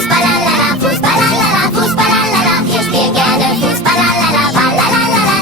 Fußball, lalala, Fußball, lalala, Fußball, lalala. Wir spielen gerne Fußball, lalala, balalala.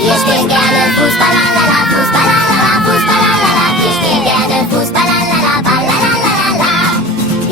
Wir spielen gerne Fußball, lalala, Fußball, lalala, Fußball, lalala. Wir spielen gerne Fußball, lalala, balalala.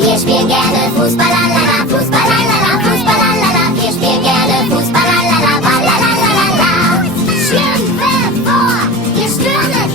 Wir spielen gerne Fußball, lalala, Fußball, lalala, Fußball, lalala. Wir spielen gerne Fußball, lalala, balalala. Schlümpfe vor, wir stürmen,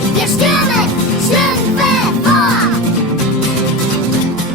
Schlümpfe vor.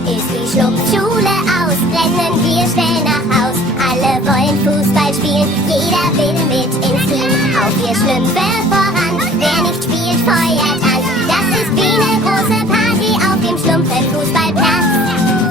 Ist die Schlumpfschule aus, rennen wir schnell nach Haus. Alle wollen Fußball spielen, jeder will mit ins Team. Auf wir Schlümpfe voran, wer nicht spielt, feuert an. Das ist wie eine große Party auf dem Schlumpfenfußballplatz.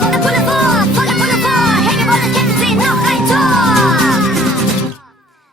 Volle Pulle vor, Hängewolle, Kettensägen, noch ein Tor!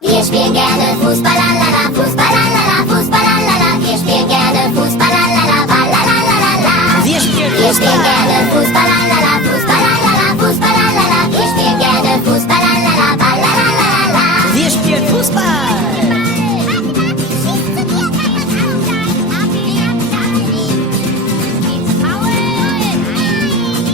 Wir spielen gerne Fußball, lalala, Fußball, lalala, Fußball, lalala. Wir spielen gerne Fußball, lalala, balalala. Wir spielen gerne Fußball, lalala, Fußball, lalala, Fußball, lalala. Wir spielen gerne Fußball, lalala, balalala. Wir spielen Fußball.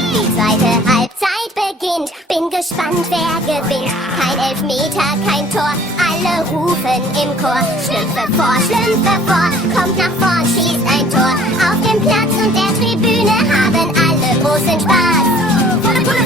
Die zweite Halbzeit beginnt, bin gespannt, wer gewinnt. Kein Elfmeter, kein Tor, alle rufen im Chor. Schlümpfe vor, kommt nach vorn, schießt ein Tor. Auf dem Platz und der Tribüne haben alle großen Spaß. Volle Pulle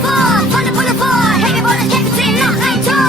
vor, Hängewolle, Kettensägen, noch ein Tor!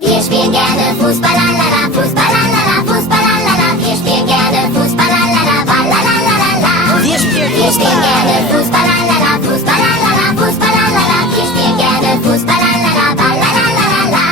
Wir spielen gerne Fußball, lalala, Fußball, lalala, Fußball, lalala. Wir spielen gerne Fußball, lalala, balalala. Wir spielen gerne Fußball, lalala, Fußball, lalala, Fußball, lalala. Wir spielen gerne Fußball, lalala, balalala.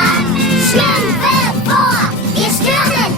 Schlümpfe vor, wir stürmen,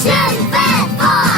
Schlümpfe vor.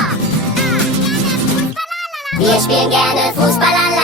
Wir spielen gerne Fußball, lalala.